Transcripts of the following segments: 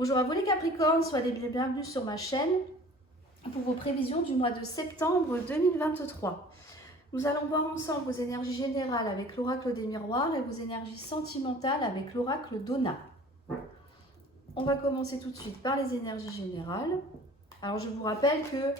Bonjour à vous les Capricornes, soyez les bienvenus sur ma chaîne pour vos prévisions du mois de septembre 2023. Nous allons voir ensemble vos énergies générales avec l'oracle des miroirs et vos énergies sentimentales avec l'oracle d'Ona. On va commencer tout de suite par les énergies générales. Alors je vous rappelle que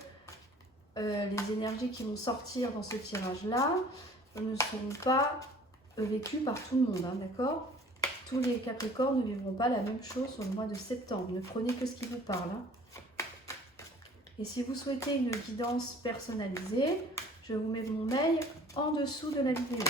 les énergies qui vont sortir dans ce tirage-là ne seront pas vécues par tout le monde, hein, d'accord ? Tous les Capricornes ne vivront pas la même chose sur le mois de septembre. Ne prenez que ce qui vous parle. Hein. Et si vous souhaitez une guidance personnalisée, je vous mets mon mail en dessous de la vidéo.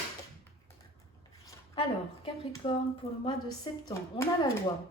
Alors, Capricorne, pour le mois de septembre, on a la loi.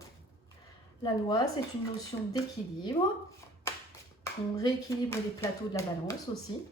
La loi, c'est une notion d'équilibre. On rééquilibre les plateaux de la balance aussi.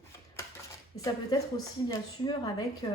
Et ça peut être aussi, bien sûr, avec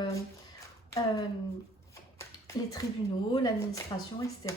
les tribunaux, l'administration, etc.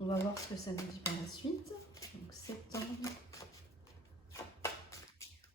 On va voir ce que ça nous dit par la suite. Donc, septembre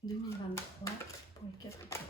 2023 pour les Capricornes.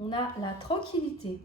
On a la tranquillité.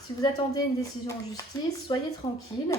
Si vous attendez une décision en justice, soyez tranquille.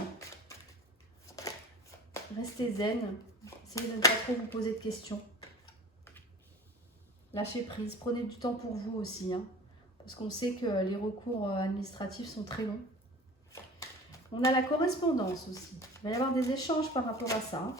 Restez zen. Essayez de ne pas trop vous poser de questions. Lâchez prise. Prenez du temps pour vous aussi. Hein, parce qu'on sait que les recours administratifs sont très longs. On a la correspondance aussi. Il va y avoir des échanges par rapport à ça. Hein,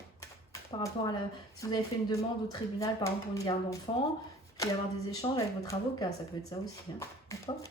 par rapport à si vous avez fait une demande au tribunal, par exemple pour une garde d'enfants, il peut y avoir des échanges avec votre avocat. Ça peut être ça aussi. Hein, d'accord ?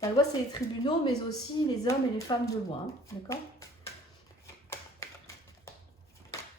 La loi, c'est les tribunaux, mais aussi les hommes et les femmes de loi. Hein, d'accord ?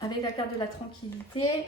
Avec la carte de la tranquillité,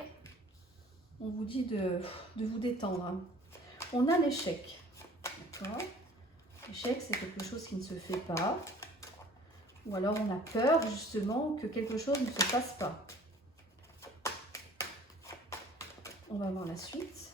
on vous dit de vous détendre. Hein. On a l'échec. D'accord ? L'échec, c'est quelque chose qui ne se fait pas. Ou alors on a peur justement que quelque chose ne se fasse pas. On va voir la suite.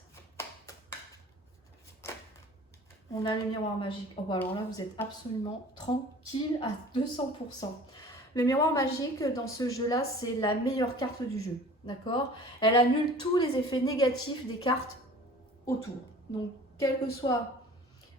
On a le miroir magique. Oh, bah alors là, vous êtes absolument tranquille à 200%. Le miroir magique, dans ce jeu-là, c'est la meilleure carte du jeu. D'accord ? Elle annule tous les effets négatifs des cartes autour. Donc, quelles que soient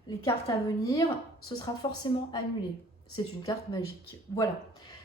les cartes à venir, ce sera forcément annulé. C'est une carte magique. Voilà.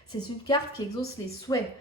C'est une carte qui exauce les souhaits,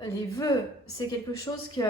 les vœux. C'est quelque chose que...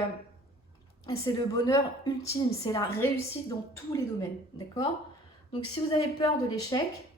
c'est le bonheur ultime. C'est la réussite dans tous les domaines. D'accord ? Donc, si vous avez peur de l'échec,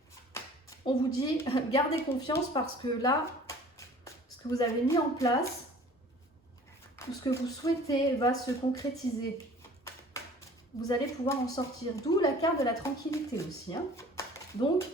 on vous dit, gardez confiance parce que là, ce que vous avez mis en place, tout ce que vous souhaitez va se concrétiser. Vous allez pouvoir en sortir. D'où la carte de la tranquillité aussi. Hein. Donc,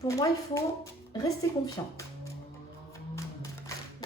pour moi, il faut rester confiant.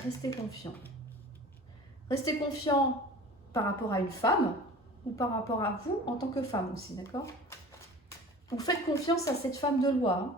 Restez confiant. Restez confiant par rapport à une femme ou par rapport à vous en tant que femme aussi, d'accord ? Vous faites confiance à cette femme de loi. Hein.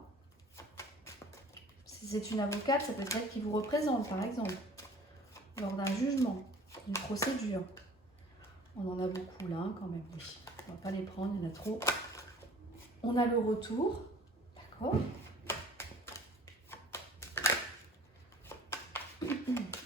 Si c'est une avocate, ça peut être elle qui vous représente, par exemple, lors d'un jugement, d'une procédure. On en a beaucoup là, hein, quand même, oui. On ne va pas les prendre, il y en a trop. On a le retour, d'accord ?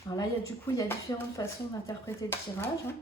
Alors là, du coup, il y a différentes façons d'interpréter le tirage. Hein.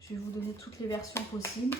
Je vais vous donner toutes les versions possibles.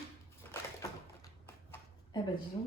Eh ben, disons,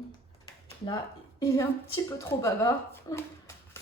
là, il est un petit peu trop bavard.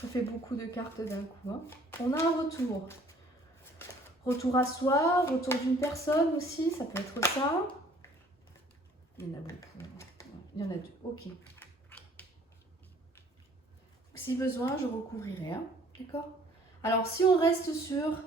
Ça fait beaucoup de cartes d'un coup. Hein. On a un retour. Retour à soi, retour d'une personne aussi, ça peut être ça. Il y en a beaucoup. Il y en a deux. Ok. Si besoin, je recouvrirai. Hein. D'accord ? Alors, si on reste sur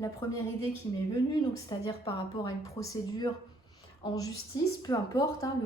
la première idée qui m'est venue, donc c'est-à-dire par rapport à une procédure en justice, peu importe hein,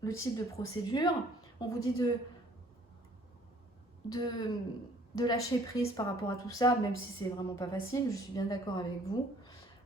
le type de procédure, on vous dit de lâcher prise par rapport à tout ça, même si c'est vraiment pas facile, je suis bien d'accord avec vous,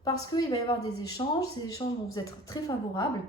parce qu'il va y avoir des échanges, ces échanges vont vous être très favorables.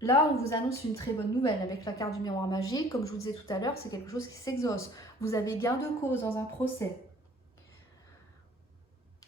Là, on vous annonce une très bonne nouvelle avec la carte du miroir magique, comme je vous disais tout à l'heure, c'est quelque chose qui s'exauce. Vous avez gain de cause dans un procès.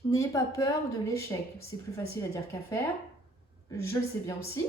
N'ayez pas peur de l'échec, c'est plus facile à dire qu'à faire, je le sais bien aussi,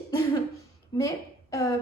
mais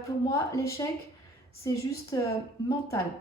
pour moi, l'échec, c'est juste mental.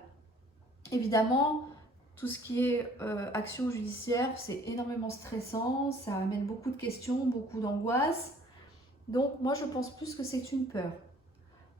Évidemment, tout ce qui est action judiciaire, c'est énormément stressant, ça amène beaucoup de questions, beaucoup d'angoisse. Donc, moi, je pense plus que c'est une peur.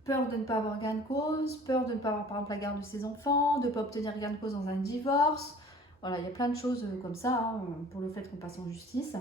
peur de ne pas avoir gain de cause, peur de ne pas avoir par exemple la garde de ses enfants, de ne pas obtenir gain de cause dans un divorce. Voilà, il y a plein de choses comme ça hein, pour le fait qu'on passe en justice.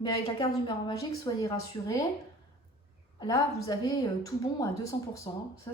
Mais avec la carte du miroir magique, soyez rassurés. Là, vous avez tout bon à 200%. Ça,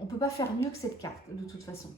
on ne peut pas faire mieux que cette carte, de toute façon.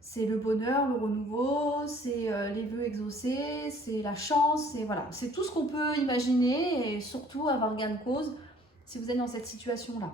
C'est le bonheur, le renouveau, c'est les vœux exaucés, c'est la chance, c'est tout ce qu'on peut imaginer et surtout avoir gain de cause si vous êtes dans cette situation-là.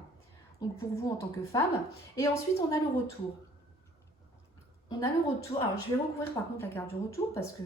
Donc pour vous en tant que femme. Et ensuite, on a le retour. On a le retour. Alors, je vais recouvrir par contre la carte du retour parce que,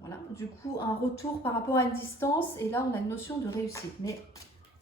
voilà, du coup, un retour par rapport à une distance. Et là, on a une notion de réussite. Mais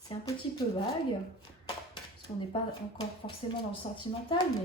c'est un petit peu vague parce qu'on n'est pas encore forcément dans le sentimental, mais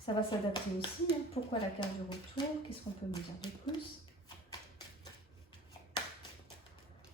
ça va s'adapter aussi. Hein. Pourquoi la carte du retour? Qu'est-ce qu'on peut me dire de plus?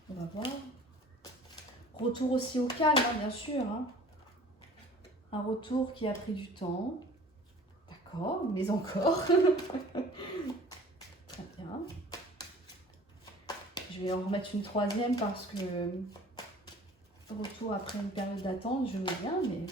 On va voir. Retour aussi au calme, hein, bien sûr. Hein. Un retour qui a pris du temps. D'accord, mais encore. Très bien. Je vais en remettre une troisième parce que retour après une période d'attente, je veux bien, mais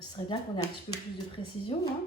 ce serait bien qu'on ait un petit peu plus de précision. Hein.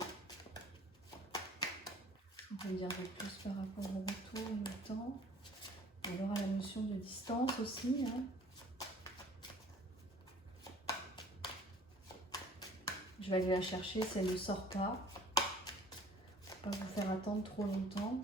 On peut dire de plus par rapport au retour et au temps. On aura la notion de distance aussi. Hein. Je vais aller la chercher si elle ne sort pas. Pas vous faire attendre trop longtemps.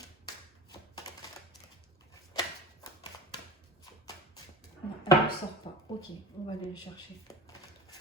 Non, elle ne sort pas. Ok, on va aller la chercher.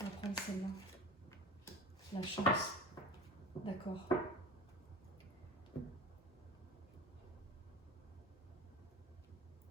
On va prendre celle-là. La chance. D'accord.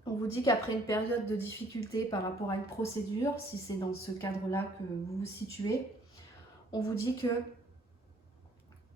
On vous dit qu'après une période de difficulté par rapport à une procédure, si c'est dans ce cadre-là que vous vous situez, on vous dit que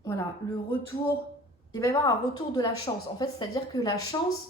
voilà, le retour, il va y avoir un retour de la chance. En fait, c'est-à-dire que la chance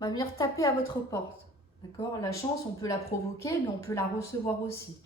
va venir taper à votre porte. D'accord? La chance, on peut la provoquer, mais on peut la recevoir aussi.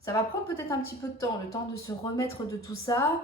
Ça va prendre peut-être un petit peu de temps, le temps de se remettre de tout ça,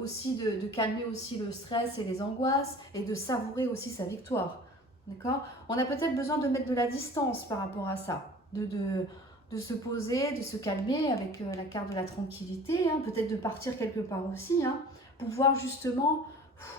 aussi de calmer aussi le stress et les angoisses, et de savourer aussi sa victoire. D'accord? On a peut-être besoin de mettre de la distance par rapport à ça, de se poser, de se calmer avec la carte de la tranquillité, hein, peut-être de partir quelque part aussi, hein, pour pouvoir justement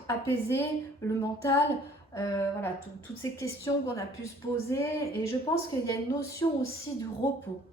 apaiser le mental, voilà, toutes ces questions qu'on a pu se poser. Et je pense qu'il y a une notion aussi du repos.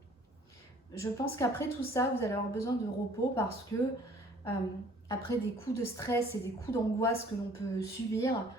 Je pense qu'après tout ça, vous allez avoir besoin de repos parce que après des coups de stress et des coups d'angoisse que l'on peut subir,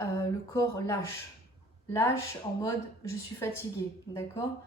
le corps lâche. Lâche en mode je suis fatiguée, d'accord?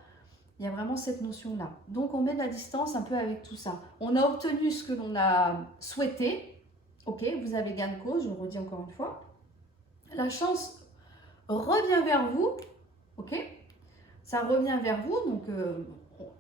Il y a vraiment cette notion-là. Donc on met de la distance un peu avec tout ça. On a obtenu ce que l'on a souhaité. Ok, vous avez gain de cause, je le redis encore une fois. La chance revient vers vous. Ok, ça revient vers vous, donc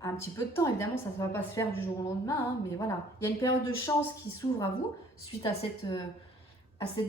un petit peu de temps, évidemment, ça ne va pas se faire du jour au lendemain, hein, mais voilà. Il y a une période de chance qui s'ouvre à vous suite à cette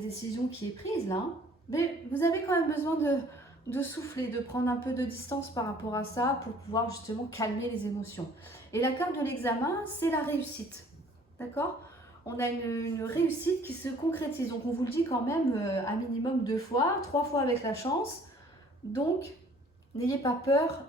décision qui est prise là. Hein. Mais vous avez quand même besoin de souffler, de prendre un peu de distance par rapport à ça pour pouvoir justement calmer les émotions. Et la carte de l'examen, c'est la réussite. D'accord? On a une réussite qui se concrétise. Donc on vous le dit quand même à minimum 2 fois, 3 fois avec la chance. Donc n'ayez pas peur,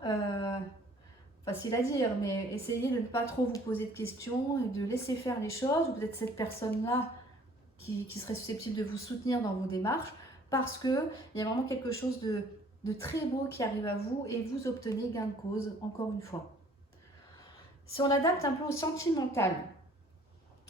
facile à dire, mais essayez de ne pas trop vous poser de questions et de laisser faire les choses. Ou peut-être cette personne-là qui serait susceptible de vous soutenir dans vos démarches, parce qu'il y a vraiment quelque chose de très beau qui arrive à vous et vous obtenez gain de cause, encore une fois. Si on adapte un peu au sentimental,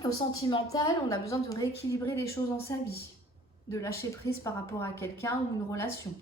on a besoin de rééquilibrer les choses dans sa vie, de lâcher prise par rapport à quelqu'un ou une relation.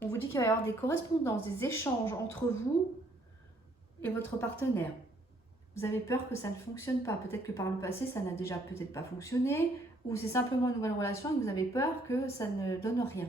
On vous dit qu'il va y avoir des correspondances, des échanges entre vous et votre partenaire. Vous avez peur que ça ne fonctionne pas. Peut-être que par le passé, ça n'a déjà peut-être pas fonctionné, ou c'est simplement une nouvelle relation et que vous avez peur que ça ne donne rien.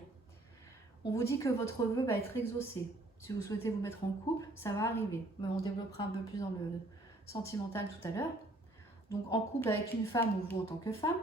On vous dit que votre vœu va être exaucé. Si vous souhaitez vous mettre en couple, ça va arriver. Mais on développera un peu plus dans le sentimental tout à l'heure. Donc en couple avec une femme ou vous en tant que femme.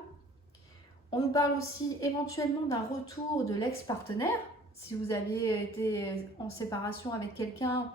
On nous parle aussi éventuellement d'un retour de l'ex-partenaire. Si vous aviez été en séparation avec quelqu'un,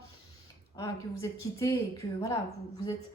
que vous êtes quitté et que voilà, vous êtes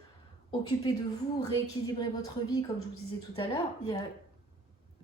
occupé de vous, rééquilibrer votre vie, comme je vous disais tout à l'heure, il y a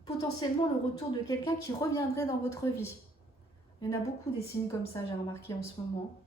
potentiellement le retour de quelqu'un qui reviendrait dans votre vie. Il y en a beaucoup des signes comme ça, j'ai remarqué en ce moment.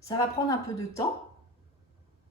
Ça va prendre un peu de temps,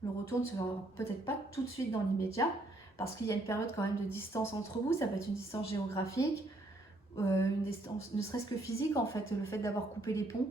Le retour ne se fera peut-être pas tout de suite dans l'immédiat, parce qu'il y a une période quand même de distance entre vous. Ça peut être une distance géographique, une distance ne serait-ce que physique en fait, le fait d'avoir coupé les ponts.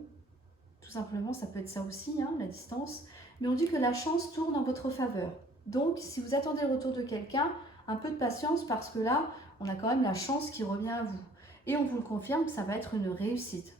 Tout simplement, ça peut être ça aussi, hein, la distance. Mais on dit que la chance tourne en votre faveur. Donc, si vous attendez le retour de quelqu'un, un peu de patience parce que là, on a quand même la chance qui revient à vous. Et on vous le confirme que ça va être une réussite.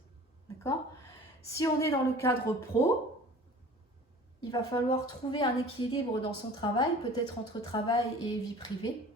D'accord? Si on est dans le cadre pro, il va falloir trouver un équilibre dans son travail, peut-être entre travail et vie privée,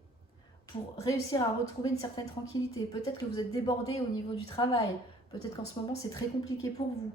pour réussir à retrouver une certaine tranquillité. Peut-être que vous êtes débordé au niveau du travail. Peut-être qu'en ce moment, c'est très compliqué pour vous.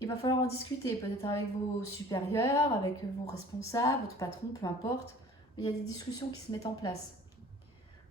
Il va falloir en discuter, peut-être avec vos supérieurs, avec vos responsables, votre patron, peu importe. Il y a des discussions qui se mettent en place.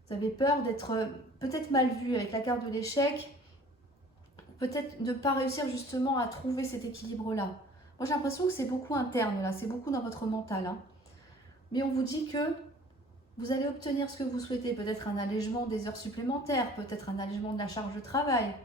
Vous avez peur d'être peut-être mal vu avec la carte de l'échec, peut-être ne pas réussir justement à trouver cet équilibre-là. Moi j'ai l'impression que c'est beaucoup interne là, c'est beaucoup dans votre mental. Hein. Mais on vous dit que vous allez obtenir ce que vous souhaitez, peut-être un allègement des heures supplémentaires, peut-être un allègement de la charge de travail.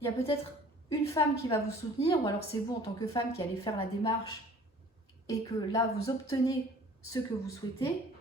Il y a peut-être une femme qui va vous soutenir, ou alors c'est vous en tant que femme qui allez faire la démarche et que là vous obtenez ce que vous souhaitez.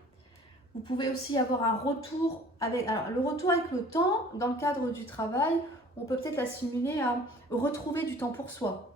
Vous pouvez aussi avoir un retour avec, alors le retour avec le temps, dans le cadre du travail, on peut peut-être l'assimiler à retrouver du temps pour soi.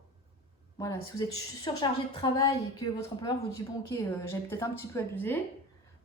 Voilà, si vous êtes surchargé de travail et que votre employeur vous dit bon ok, j'ai peut-être un petit peu abusé,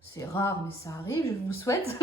c'est rare mais ça arrive, je vous le souhaite,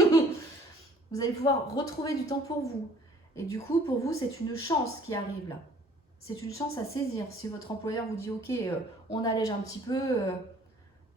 vous allez pouvoir retrouver du temps pour vous. Et du coup, pour vous, c'est une chance qui arrive là. C'est une chance à saisir. Si votre employeur vous dit ok, on allège un petit peu,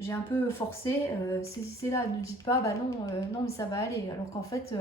j'ai un peu forcé, saisissez-la, ne dites pas bah non, non mais ça va aller. Alors qu'en fait,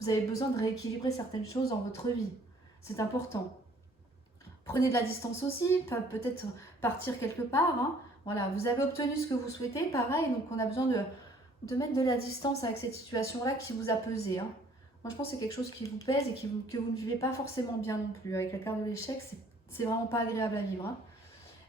vous avez besoin de rééquilibrer certaines choses dans votre vie. C'est important. Prenez de la distance aussi, peut-être partir quelque part. Hein. Voilà, vous avez obtenu ce que vous souhaitez, pareil, donc on a besoin de mettre de la distance avec cette situation-là qui vous a pesé. Hein. Moi, je pense que c'est quelque chose qui vous pèse et que vous ne vivez pas forcément bien non plus. Avec la carte de l'échec, c'est vraiment pas agréable à vivre. Hein.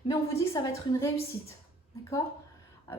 Mais on vous dit que ça va être une réussite. D'accord ?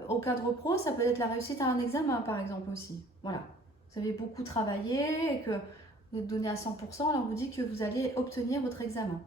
Au cadre pro, ça peut être la réussite à un examen, par exemple, aussi. Voilà. Vous avez beaucoup travaillé et que vous êtes donné à 100%, alors on vous dit que vous allez obtenir votre examen.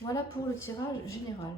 Voilà pour le tirage général.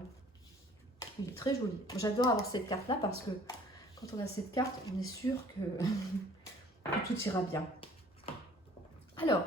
Il est très joli. J'adore avoir cette carte-là parce que quand on a cette carte, on est sûr que tout ira bien. Alors,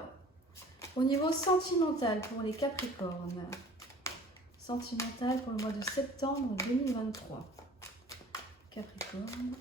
au niveau sentimental pour les Capricornes. Sentimental pour le mois de septembre 2023. Capricorne.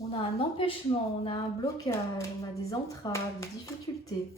On a un empêchement, on a un blocage, on a des entraves, des difficultés.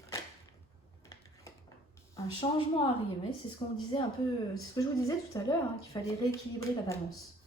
Un changement arrive, c'est ce qu'on disait un peu, c'est ce que je vous disais tout à l'heure, hein, qu'il fallait rééquilibrer la balance.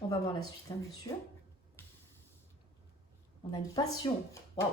On va voir la suite, hein, bien sûr. On a une passion, waouh!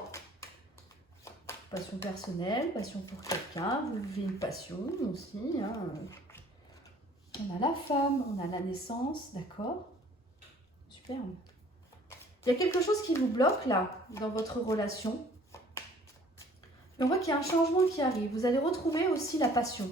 Passion personnelle, passion pour quelqu'un, vous vivez une passion aussi. Hein. On a la femme, on a la naissance, d'accord? Superbe. Il y a quelque chose qui vous bloque là, dans votre relation. Et on voit qu'il y a un changement qui arrive. Vous allez retrouver aussi la passion.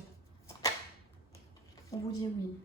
On vous dit oui.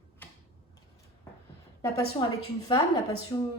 La passion avec une femme, la passion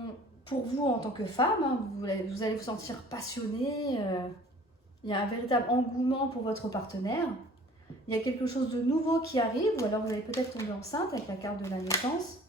pour vous en tant que femme. Hein, vous allez vous sentir passionné. Il y a un véritable engouement pour votre partenaire. Il y a quelque chose de nouveau qui arrive. Ou alors vous allez peut-être tomber enceinte avec la carte de la naissance.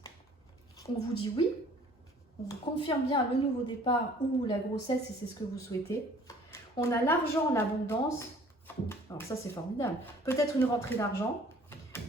On vous dit oui. On vous confirme bien le nouveau départ ou la grossesse si c'est ce que vous souhaitez. On a l'argent, l'abondance. Alors ça, c'est formidable. Peut-être une rentrée d'argent.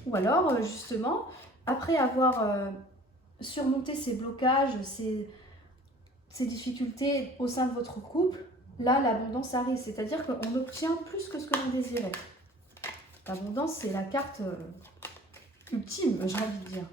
Ou alors, justement, après avoir surmonté ces blocages, ces difficultés au sein de votre couple, là, l'abondance arrive. C'est-à-dire qu'on obtient plus que ce que l'on désirait. L'abondance, c'est la carte ultime, j'ai envie de dire.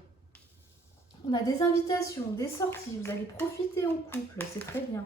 On a des invitations, des sorties. Vous allez profiter en couple, c'est très bien.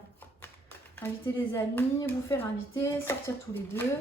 Inviter les amis, vous faire inviter, sortir tous les deux.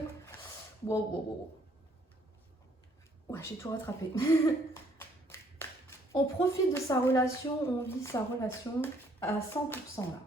Wow. Ouais, j'ai tout rattrapé. On profite de sa relation, on vit sa relation à 100% là.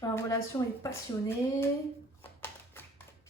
La relation est passionnée,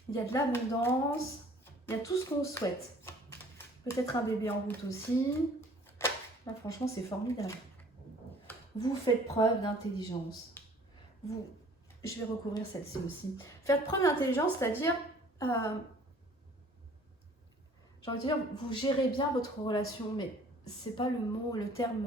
il y a de l'abondance, il y a tout ce qu'on souhaite. Peut-être un bébé en route aussi. Là, franchement, c'est formidable. Vous faites preuve d'intelligence. Je vais recouvrir celle-ci aussi. Faire preuve d'intelligence, c'est-à-dire, j'ai envie de dire, vous gérez bien votre relation, mais c'est pas le mot, le terme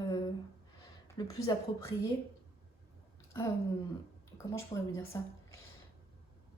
le plus approprié. Comment je pourrais vous dire ça?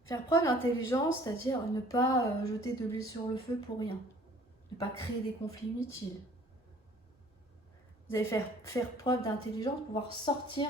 Faire preuve d'intelligence, c'est-à-dire ne pas jeter de l'huile sur le feu pour rien. Ne pas créer des conflits inutiles. Vous allez faire preuve d'intelligence pour pouvoir sortir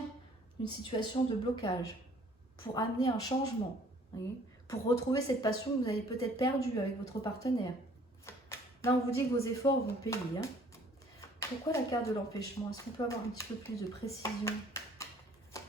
d'une situation de blocage, pour amener un changement, voyez, pour retrouver cette passion que vous avez peut-être perdue avec votre partenaire. Là, on vous dit que vos efforts vont payer. Hein. Pourquoi la carte de l'empêchement? Est-ce qu'on peut avoir un petit peu plus de précision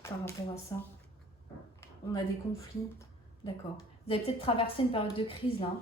par rapport à ça? On a des conflits, d'accord. Vous avez peut-être traversé une période de crise là. Hein.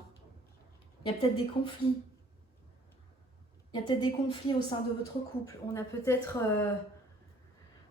Il y a peut-être des conflits. Il y a peut-être des conflits au sein de votre couple. On a peut-être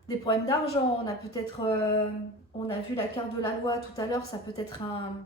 des problèmes d'argent. On a peut-être, on a vu la carte de la loi tout à l'heure. Ça peut être un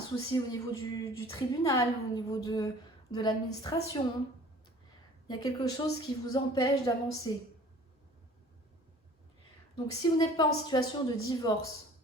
souci au niveau du tribunal, au niveau de l'administration. Il y a quelque chose qui vous empêche d'avancer. Donc si vous n'êtes pas en situation de divorce,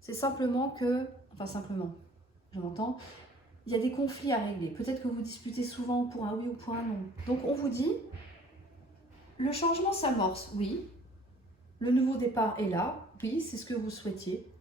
c'est simplement que, enfin simplement, je m'entends, il y a des conflits à régler. Peut-être que vous disputez souvent pour un oui ou pour un non. Donc on vous dit, le changement s'amorce, oui. Le nouveau départ est là, oui, c'est ce que vous souhaitiez.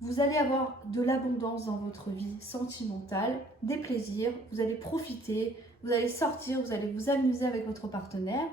Vous allez avoir de l'abondance dans votre vie sentimentale, des plaisirs, vous allez profiter, vous allez sortir, vous allez vous amuser avec votre partenaire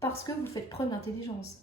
parce que vous faites preuve d'intelligence.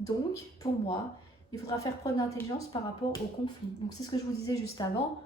Donc, pour moi, il faudra faire preuve d'intelligence par rapport au conflit. Donc, c'est ce que je vous disais juste avant,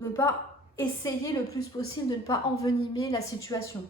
ne pas essayer le plus possible de ne pas envenimer la situation,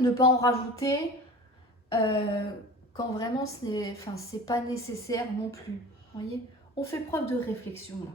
ne pas en rajouter quand vraiment c'est pas nécessaire non plus. Vous voyez, on fait preuve de réflexion là.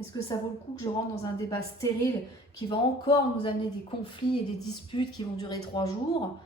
Est-ce que ça vaut le coup que je rentre dans un débat stérile qui va encore nous amener des conflits et des disputes qui vont durer 3 jours?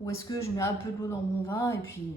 Ou est-ce que je mets un peu de l'eau dans mon vin et puis...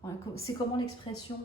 Voilà, c'est comment l'expression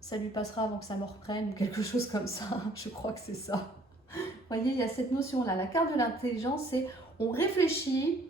ça lui passera avant que ça me reprenne ou quelque chose comme ça. Je crois que c'est ça. Vous voyez, il y a cette notion-là. La carte de l'intelligence, c'est on réfléchit,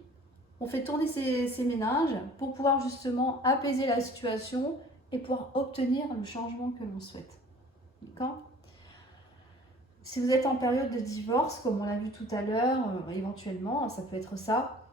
on fait tourner ses méninges pour pouvoir justement apaiser la situation et pouvoir obtenir le changement que l'on souhaite. D'accord? Si vous êtes en période de divorce, comme on l'a vu tout à l'heure, éventuellement, ça peut être ça.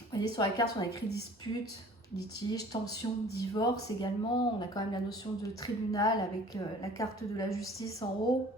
Vous voyez, sur la carte, on a écrit dispute, litige, tension, divorce également. On a quand même la notion de tribunal avec la carte de la justice en haut.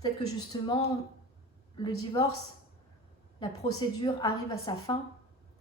Peut-être que justement, le divorce, la procédure arrive à sa fin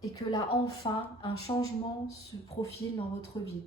et que là, enfin, un changement se profile dans votre vie.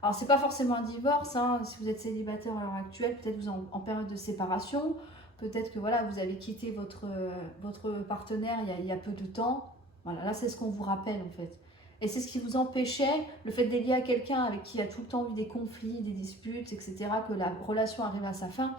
Alors, c'est pas forcément un divorce, hein. Si vous êtes célibataire à l'heure actuelle, peut-être vous êtes en période de séparation, peut-être que voilà, vous avez quitté votre partenaire il y a peu de temps. Voilà, là, c'est ce qu'on vous rappelle en fait. Et c'est ce qui vous empêchait, le fait d'être lié à quelqu'un avec qui il y a tout le temps eu des conflits, des disputes, etc., que la relation arrive à sa fin.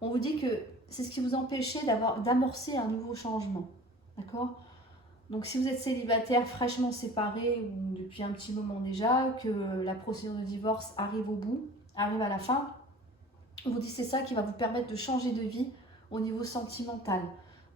On vous dit que c'est ce qui vous empêchait d'amorcer un nouveau changement. D'accord? Donc si vous êtes célibataire, fraîchement séparé ou depuis un petit moment déjà, que la procédure de divorce arrive au bout, arrive à la fin, on vous dit c'est ça qui va vous permettre de changer de vie au niveau sentimental.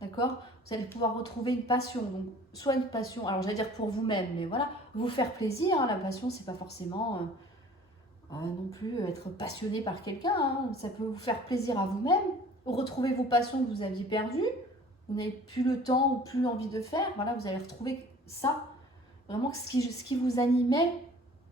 D'accord? Vous allez pouvoir retrouver une passion. Donc soit une passion, alors j'allais dire pour vous-même, mais voilà, vous faire plaisir. Hein, la passion, c'est pas forcément non plus être passionné par quelqu'un. Hein, ça peut vous faire plaisir à vous-même, retrouver vos passions que vous aviez perdues. Vous n'avez plus le temps ou plus l'envie de faire, voilà, vous allez retrouver ça. Vraiment, ce qui vous animait,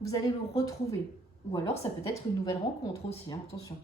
vous allez le retrouver. Ou alors, ça peut être une nouvelle rencontre aussi, hein, attention.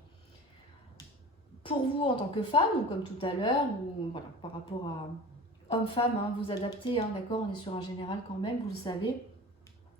Pour vous, en tant que femme, ou comme tout à l'heure, ou voilà, par rapport à homme-femme, hein, vous adaptez, hein, d'accord, on est sur un général quand même, vous le savez.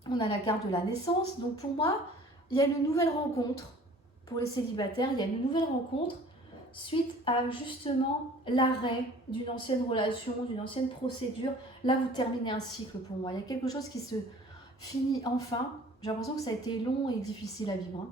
On a la carte de la naissance. Donc pour moi, il y a une nouvelle rencontre. Pour les célibataires, il y a une nouvelle rencontre suite à justement l'arrêt d'une ancienne relation, d'une ancienne procédure. Là, vous terminez un cycle pour moi. Il y a quelque chose qui se finit enfin. J'ai l'impression que ça a été long et difficile à vivre. Hein.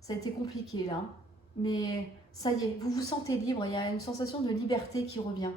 Ça a été compliqué là. Mais ça y est, vous vous sentez libre. Il y a une sensation de liberté qui revient.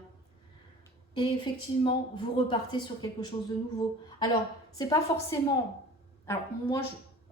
Et effectivement, vous repartez sur quelque chose de nouveau. Alors, c'est pas forcément... Alors, moi,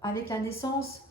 avec la naissance...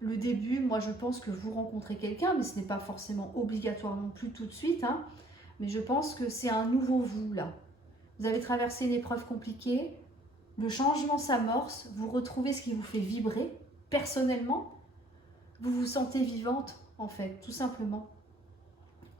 Le début, moi je pense que vous rencontrez quelqu'un, mais ce n'est pas forcément obligatoire non plus tout de suite. Hein, mais je pense que c'est un nouveau vous là. Vous avez traversé une épreuve compliquée, le changement s'amorce, vous retrouvez ce qui vous fait vibrer personnellement, vous vous sentez vivante, en fait, tout simplement.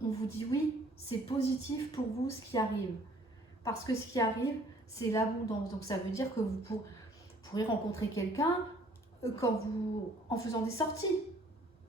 On vous dit oui, c'est positif pour vous ce qui arrive. Parce que ce qui arrive, c'est l'abondance. Donc ça veut dire que vous pourrez rencontrer quelqu'un en faisant des sorties.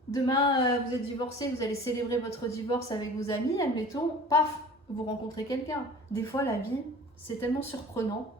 Demain, vous êtes divorcé, vous allez célébrer votre divorce avec vos amis, admettons, paf, vous rencontrez quelqu'un. Des fois, la vie, c'est tellement surprenant.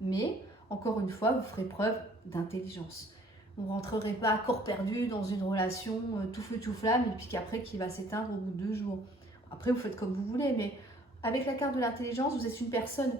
Mais, encore une fois, vous ferez preuve d'intelligence. Vous ne rentrerez pas à corps perdu dans une relation tout feu tout flamme et puis qu'après qui va s'éteindre au bout de 2 jours. Après, vous faites comme vous voulez, mais avec la carte de l'intelligence, vous êtes une personne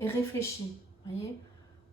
réfléchie. Voyez,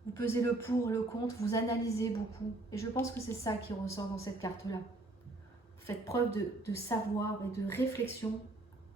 vous pesez le pour, le contre, vous analysez beaucoup. Et je pense que c'est ça qui ressort dans cette carte-là. Vous faites preuve de savoir et de réflexion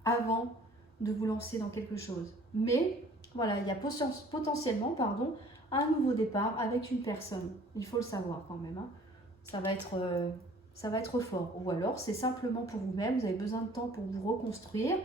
avant de vous lancer dans quelque chose. Mais voilà, il y a potentiellement un nouveau départ avec une personne. Il faut le savoir quand même. Hein. Ça va être fort. Ou alors, c'est simplement pour vous-même. Vous avez besoin de temps pour vous reconstruire,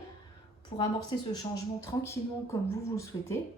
pour amorcer ce changement tranquillement comme vous le souhaitez.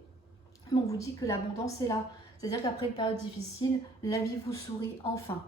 Mais on vous dit que l'abondance est là. C'est-à-dire qu'après une période difficile, la vie vous sourit enfin.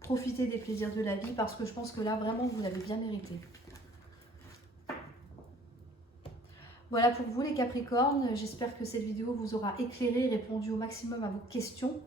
Profitez des plaisirs de la vie parce que je pense que là, vraiment, vous l'avez bien mérité. Voilà pour vous les Capricornes, j'espère que cette vidéo vous aura éclairé et répondu au maximum à vos questions.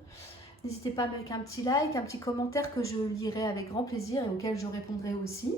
N'hésitez pas à mettre un petit like, un petit commentaire que je lirai avec grand plaisir et auquel je répondrai aussi.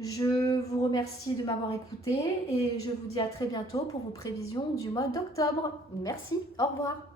Je vous remercie de m'avoir écouté et je vous dis à très bientôt pour vos prévisions du mois d'octobre. Merci, au revoir.